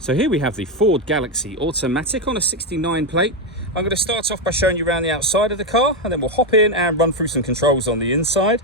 So here we have the Ford Galaxy Automatic on a 69 plate. I'm going to start off by showing you around the outside of the car, and then we'll hop in and run through some controls on the inside.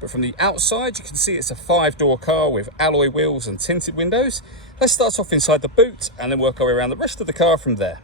But from the outside, you can see it's a 5-door car with alloy wheels and tinted windows. Let's start off inside the boot and then work our way around the rest of the car from there.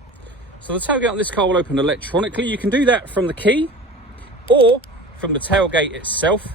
So the tailgate on this car will open electronically. You can do that from the key or from the tailgate itself.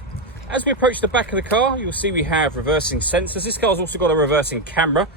As we approach the back of the car, you'll see we have reversing sensors. This car's also got a reversing camera.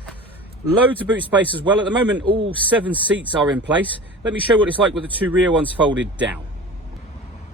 Loads of boot space as well. At the moment, all 7 seats are in place. Let me show you what it's like with the 2 rear ones folded down.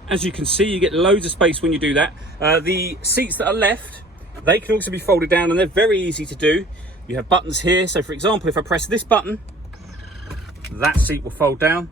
As you can see, you get loads of space when you do that. The seats that are left, they can also be folded down, and they're very easy to do. You have buttons here. So for example, if I press this button, that seat will fold down.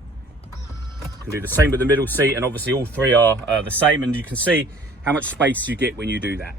You can do the same with the middle seat, and obviously all 3 are the same, and you can see how much space you get when you do that.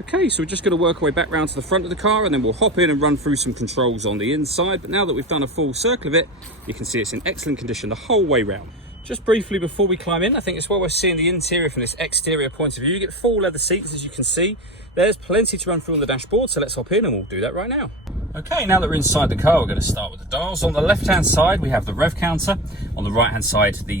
Okay, so we're just going to work our way back round to the front of the car, and then we'll hop in and run through some controls on the inside. But now that we've done a full circle of it, you can see it's in excellent condition the whole way round. Just briefly before we climb in, I think it's well worth seeing the interior from this exterior point of view. You get full leather seats, as you can see. There's plenty to run through on the dashboard, so let's hop in and we'll do that right now. Okay, now that we're inside the car, we're going to start with the dials. On the left-hand side, we have the Rev Counter. On the right-hand side, the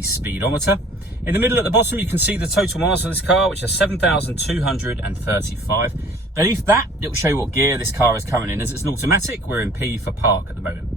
speedometer. In the middle at the bottom, you can see the total miles of this car, which is 7,235. Beneath that, it will show you what gear this car is currently in. As it's an automatic, we're in P for park at the moment.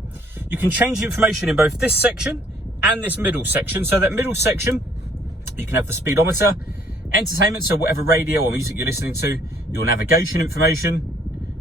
You can change the information in both this section and this middle section. So that middle section, you can have the speedometer, entertainment, so whatever radio or music you're listening to, your navigation information,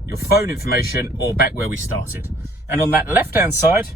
your phone information, or back where we started. And on that left-hand side,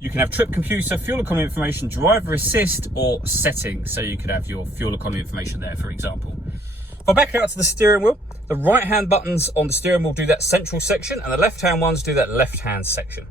you can have trip computer, fuel economy information, driver assist, or settings. So you could have your fuel economy information there, for example. If I back out to the steering wheel, the right-hand buttons on the steering wheel do that central section, and the left-hand ones do that left-hand section.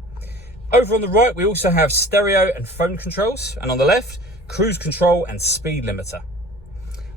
Over on the right, we also have stereo and phone controls, and on the left, cruise control and speed limiter.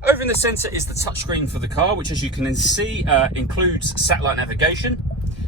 Over in the center is the touchscreen for the car, which, as you can see, includes satellite navigation.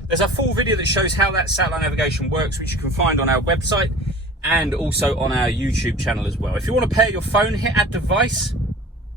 There's a full video that shows how that satellite navigation works, which you can find on our website and also on our YouTube channel as well. If you want to pair your phone, hit add device.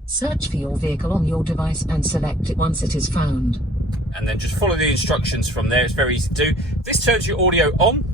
Search for your vehicle on your device and select it once it is found. And then just follow the instructions from there. It's very easy to do. This turns your audio on.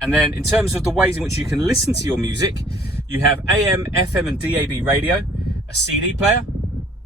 And then in terms of the ways in which you can listen to your music, you have AM, FM and DAB radio, a CD player,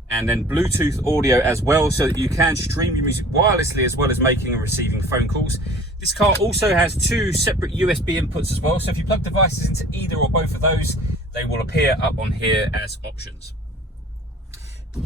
and then Bluetooth audio as well, so that you can stream your music wirelessly as well as making and receiving phone calls. This car also has 2 separate USB inputs as well, so if you plug devices into either or both of those, they will appear up on here as options.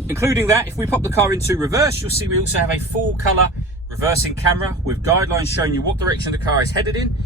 Including that, if we pop the car into reverse, you'll see we also have a full colour reversing camera with guidelines showing you what direction the car is headed in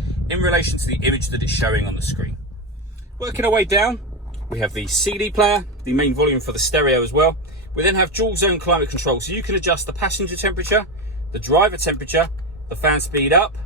relation to the image that it's showing on the screen. Working our way down, we have the CD player, the main volume for the stereo as well. We then have dual zone climate control, so you can adjust the passenger temperature, the driver temperature, the fan speed up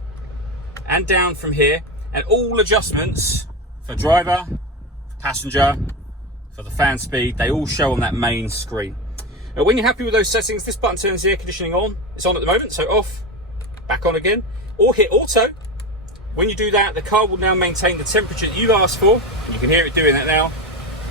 and down from here, and all adjustments for driver, for passenger, for the fan speed, they all show on that main screen. Now, when you're happy with those settings, this button turns the air conditioning on. It's on at the moment, so off, back on again, or hit auto. When you do that, the car will now maintain the temperature that you've asked for, and you can hear it doing that now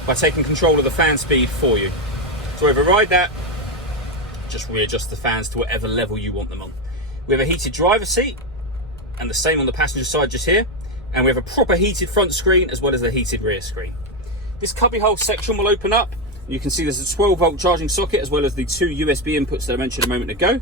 by taking control of the fan speed for you. To override that, just readjust the fans to whatever level you want them on. We have a heated driver seat, and the same on the passenger side just here, and we have a proper heated front screen as well as the heated rear screen. This cubbyhole section will open up. You can see there's a 12-volt charging socket as well as the 2 USB inputs that I mentioned a moment ago.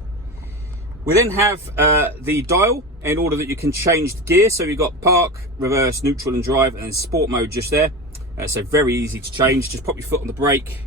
We then have the dial in order that you can change the gear. So we've got park, reverse, neutral and drive, and sport mode just there. So very easy to change. Just pop your foot on the brake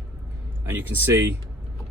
and you can see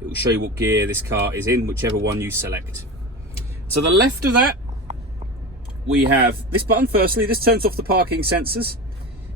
it will show you what gear this car is in, whichever one you select. To the left of that, we have this button. Firstly, this turns off the parking sensors.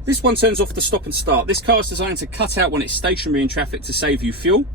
This one turns off the stop and start. This car is designed to cut out when it's stationary in traffic to save you fuel.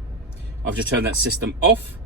I've just turned that system off.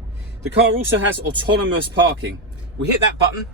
The car also has autonomous parking. We hit that button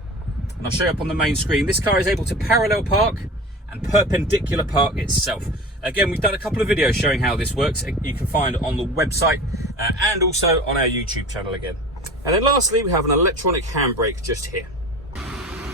and I'll show you up on the main screen. This car is able to parallel park and perpendicular park itself. Again, we've done a couple of videos showing how this works. You can find it on the website and also on our YouTube channel again. And then lastly, we have an electronic handbrake just here.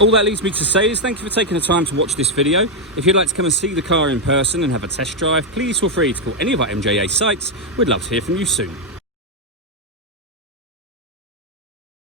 All that leaves me to say is thank you for taking the time to watch this video. If you'd like to come and see the car in person and have a test drive, please feel free to call any of our MJA sites. We'd love to hear from you soon.